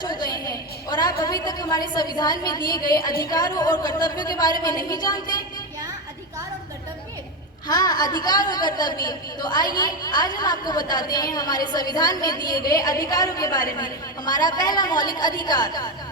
हो गए हैं और आप अभी तक हमारे संविधान में दिए गए अधिकारों और कर्तव्यों के बारे में नहीं जानते। क्या अधिकार और कर्तव्य? हाँ, अधिकार और कर्तव्य। तो आइए आज हम आपको बताते हैं हमारे संविधान में दिए गए अधिकारों के बारे में। हमारा पहला मौलिक अधिकार,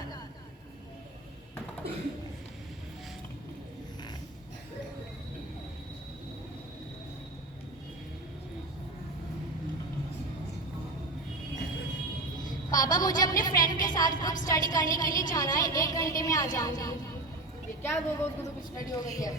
पापा मुझे अपने फ्रेंड के साथ ग्रुप स्टडी करने के लिए जाना है, 1 घंटे में आ जाऊंगी। क्या ग्रुप स्टडी हो गई है?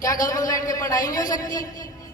क्या घर पर बैठ के पढ़ाई नहीं हो सकती?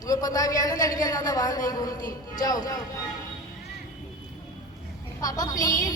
तुम्हें पता भी है ना, लड़कियां ज्यादा बाहर नहीं घूमती। जाओ पापा प्लीज।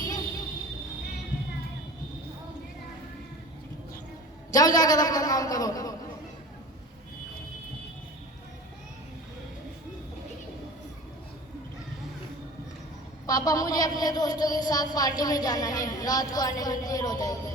जाओ, जाकर अपना काम करो। पापा मुझे अपने दोस्तों के साथ पार्टी में जाना है, रात को आने में देर हो जाएगी।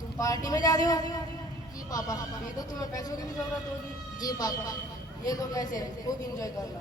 तुम पार्टी में जा रही हो? जी पापा। ये तो तुम्हें पैसों की भी जरूरत होगी। जी पापा। ये तो पैसे खूब इंजॉय करना।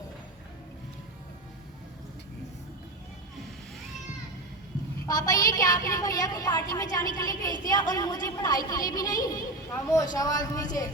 पापा ये क्या आपने भैया को पार्टी में जाने के लिए भेज दिया और मुझे पढ़ाई के लिए भी नहीं? खामोश, आवाज नीचे।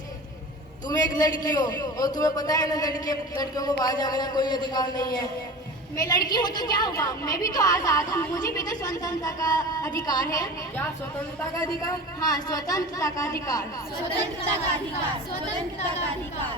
तुम एक लड़की हो और तुम्हें पता है ना, लड़कियों को बाहर जाने का कोई अधिकार नहीं है। मैं लड़की हूँ तो क्या हुआ, मैं भी तो आजाद हूँ, मुझे भी तो स्वतंत्रता का अधिकार है। क्या स्वतंत्रता का अधिकार? हाँ, स्वतंत्रता का अधिकार। स्वतंत्रता का अधिकार, स्वतंत्रता का अधिकार।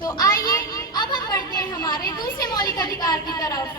तो आइए अब हम बढ़ते हैं हमारे दूसरे मौलिक अधिकार की तरफ।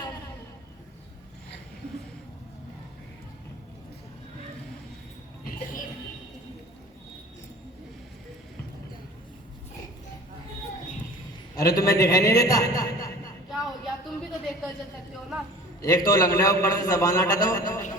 अरे तुम्हें दिखाई नहीं देता? क्या हो गया? तुम भी तो देखकर चल सकते हो ना। एक तो लंगड़े ऊपर से जबान हटा दो,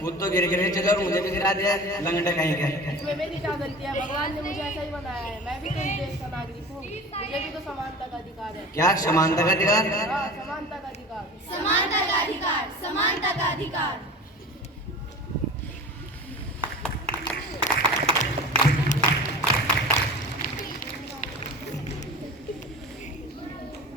खुद तो गिर चले और मुझे भी गिरा दिया। लंगड़े कहीं के। इसमें मेरी क्या गलती है? भगवान ने मुझे ऐसा ही बनाया है। मैं भी तो इस देश का नागरिक हूँ, मुझे भी तो समानता का अधिकार है। क्या समानता का अधिकार? हाँ, समानता का अधिकार। समानता का अधिकार, समानता का अधिकार।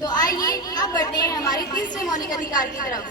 तो आइए अब बढ़ते हैं हमारे तीसरे मौलिक अधिकार की तरफ।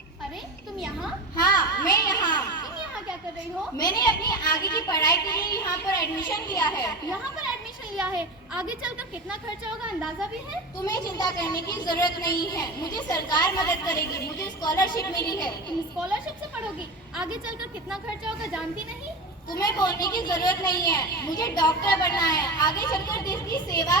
अरे तुम यहाँ? हाँ, मैं यहाँ। तुम यहाँ क्या कर रही हो? मैंने अपनी आगे की पढ़ाई के लिए यहाँ पर एडमिशन लिया है। यहाँ पर एडमिशन लिया है, आगे चलकर कितना खर्चा होगा अंदाजा भी है? तुम्हें चिंता करने की जरूरत नहीं है, मुझे सरकार मदद करेगी, मुझे स्कॉलरशिप मिली है। तुम स्कॉलरशिप से पढ़ोगी, आगे चलकर कितना खर्चा होगा जानती नहीं? तुम्हें बोलने की जरूरत नहीं है, मुझे डॉक्टर बनना है, आगे चलकर देश की सेवा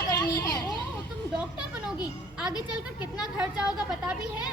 करनी है। ओह, तुम डॉक्टर बनोगी, आगे चलकर कितना खर्चा होगा पता भी है?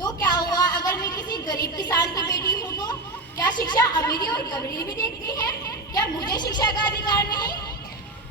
तो क्या हुआ अगर मैं किसी गरीब किसान की बेटी हूँ तो? क्या शिक्षा अमीरी और गरीबी भी देखती है? क्या मुझे शिक्षा का अधिकार नहीं?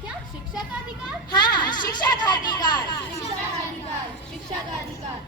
क्या शिक्षा का अधिकार? हाँ, शिक्षा का अधिकार। शिक्षा का अधिकार, शिक्षा का अधिकार।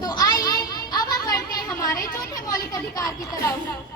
तो आइए अब हम बढ़ते हैं हमारे चौथे मौलिक अधिकार की तरफ।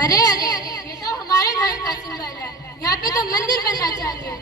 अरे ये तो हमारे धर्म का सिंबल है, यहाँ पे तो मंदिर बनना चाहिए।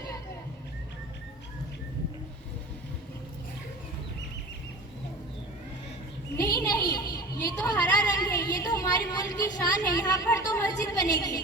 नहीं नहीं, ये तो हरा रंग है, ये तो हमारे मुल्क की शान है, यहाँ पर तो मस्जिद बनेगी।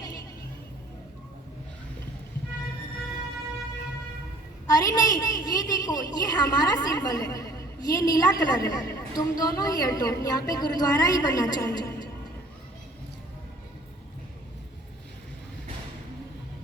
अरे नहीं, ये देखो, ये हमारा सिंबल है, ये नीला कलर है। तुम दोनों ही हटो, यहाँ पे गुरुद्वारा ही बनना चाहिए।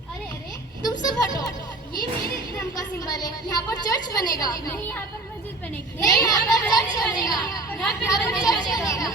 अरे अरे तुम सब हटो, ये मेरे धर्म का सिंबल है, यहाँ पर चर्च बनेगा। नहीं, यहाँ पर मस्जिद बनेगी। नहीं, यहाँ पर चर्च बनेगा। यहाँ पर चर्च बनेगा।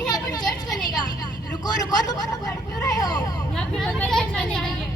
यहाँ पर चर्च बनेगा। रुको रुको, तुम सब लड़ क्यों रहे हो? यहाँ पर चर्च बनेगी।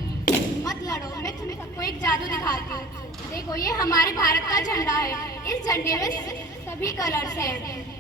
मत लड़ो, मैं तुम्हें सबको एक जादू दिखाती हूँ। देखो, ये हमारे भारत का झंडा है, इस झंडे में सभी कलर्स हैं,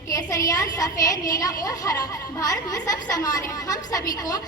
केसरिया, सफेद, नीला और हरा। भारत में सब समान है, हम सभी को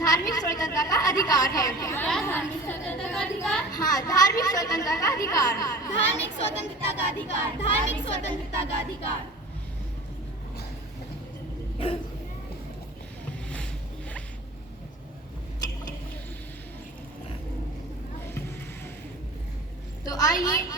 धार्मिक स्वतंत्रता का अधिकार है। धार्मिक स्वतंत्रता का अधिकार? हाँ, धार्मिक स्वतंत्रता का अधिकार। धार्मिक स्वतंत्रता का अधिकार, धार्मिक स्वतंत्रता का अधिकार।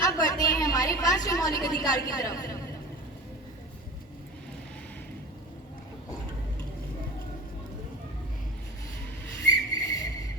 अब बढ़ते हैं हमारे 5वें मौलिक अधिकार की तरफ।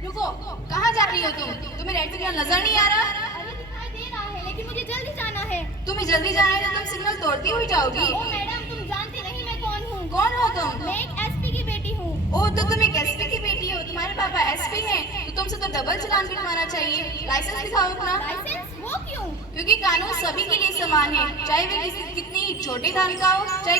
रुको, कहाँ जा रही हो तुम? तुम्हें रेड सिग्नल नजर नहीं आ रहा? अरे दिखाई दे रहा है, लेकिन मुझे जल्दी जाना है। तुम्हें जल्दी जाना है तो तुम सिग्नल तोड़ती हुई जाओगी। ओ मैडम, तुम जानती नहीं मैं कौन हूँ? कौन हो तुम? मैं एक एसपी की बेटी हूँ। ओह, तो तुम एक एसपी की बेटी हो। तुम्हारे पापा एसपी हैं, तो तुमसे तो डबल चालान कटवाना चाहिए। लाइसेंस दिखाओ अपना। लाइसेंस? वो क्यों? क्योंकि कानून सभी के लिए समान है, चाहे वे कितनी छोटे धर्म का हो, चाहे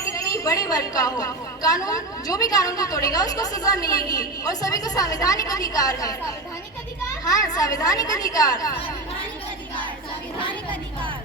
कितनी बड़े वर्ग का हो। कानून, जो भी कानून को तोड़ेगा उसको सजा मिलेगी और सभी को संवैधानिक अधिकार है। संवैधानिक अधिकार? हाँ, संवैधानिक अधिकार। संवैधानिक अधिकार, संवैधानिक अधिकार।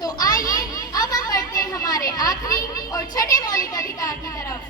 तो आइए अब हम बढ़ते हैं हमारे आखिरी और छठे मौलिक अधिकार की तरफ।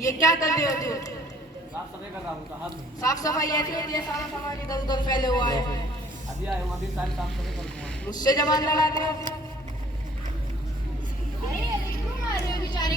ये क्या कर रहे हो तुम? साफ सफाई कर रहा हूँ साहब। साफ सफाई ऐसी होती है, सारा सामान इधर उधर फैले हुआ है। अभी आया हूँ, अभी सारी साफ सफाई कर दूंगा। मुझसे जबान लड़ाते हो?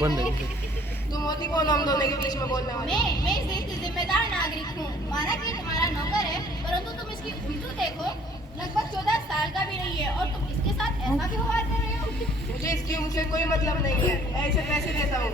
बंद है। तुम होती कौन हम दोनों के बीच में बोलने वाली? मैं इस देश की जिम्मेदार नागरिक हूँ। माना कि तुम्हारा नौकर है, परंतु तुम इसकी उल्टू देखो, लगभग 14 साल का भी नहीं है और तुम इसके साथ ऐसा व्यवहार कर रहे हो। मुझे इसकी उनसे कोई मतलब नहीं है। मैं इसे पैसे देता हूँ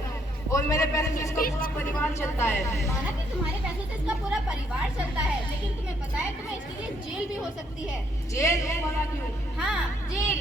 और मेरे पैसे से इसका पूरा परिवार चलता है। माना कि तुम्हारे पैसों से इसका पूरा परिवार चलता है, लेकिन तुम्हें पता है तुम्हें इसके लिए जेल भी हो सकती है। जेल? वाला क्यों? हाँ, जेल।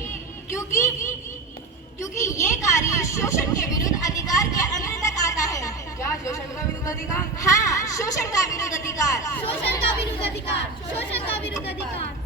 क्योंकि ये कार्य शोषण के विरुद्ध अधिकार के अंतर्गत आता है। क्या शोषण का विरुद्ध अधिकार? हाँ, शोषण का विरुद्ध अधिकार। शोषण का विरुद्ध अधिकार, शोषण का विरुद्ध अधिकार।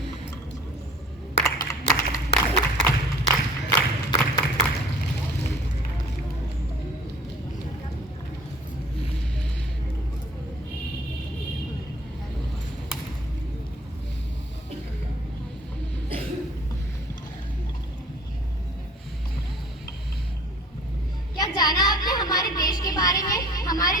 क्या जाना आपने हमारे देश के बारे में, हमारे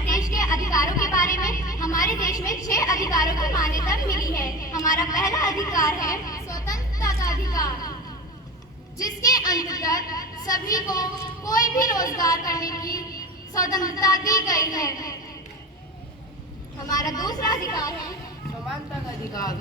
देश के अधिकारों के बारे में? हमारे देश में 6 अधिकारों की मान्यता मिली है। हमारा पहला अधिकार है स्वतंत्रता का अधिकार, जिसके अंतर्गत सभी को कोई भी रोजगार करने की स्वतंत्रता दी गई है। हमारा दूसरा अधिकार है समानता का अधिकार।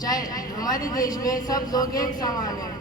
चाहे हमारे देश में सब लोग एक समान है,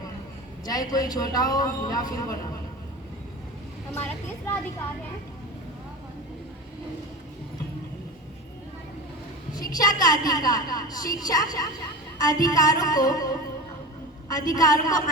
चाहे कोई छोटा हो या फिर बड़ा। हमारा तीसरा अधिकार है शिक्षा का अधिकार। शिक्षा अधिकारों को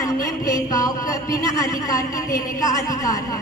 अन्य भेदभाव के बिना अधिकार के देने का अधिकार है।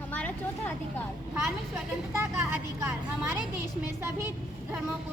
हमारा चौथा अधिकार धार्मिक स्वतंत्रता का अधिकार। हमारे देश में सभी धर्मों को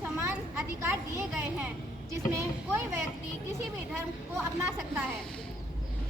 समान अधिकार दिए गए हैं, जिसमें कोई व्यक्ति किसी भी धर्म को अपना सकता है।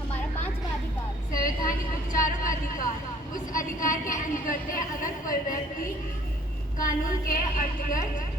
हमारा पांचवा अधिकार संवैधानिक उपचारों का अधिकार। उस अधिकार के अंतर्गत अगर कोई व्यक्ति कानून के अंतर्गत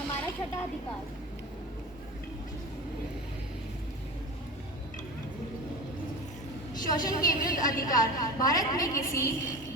हमारा छठा अधिकार शोषण के विरुद्ध अधिकार। भारत में किसी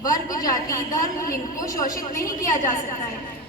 वर्ग, जाति, धर्म, लिंग को शोषित नहीं किया जा सकता है।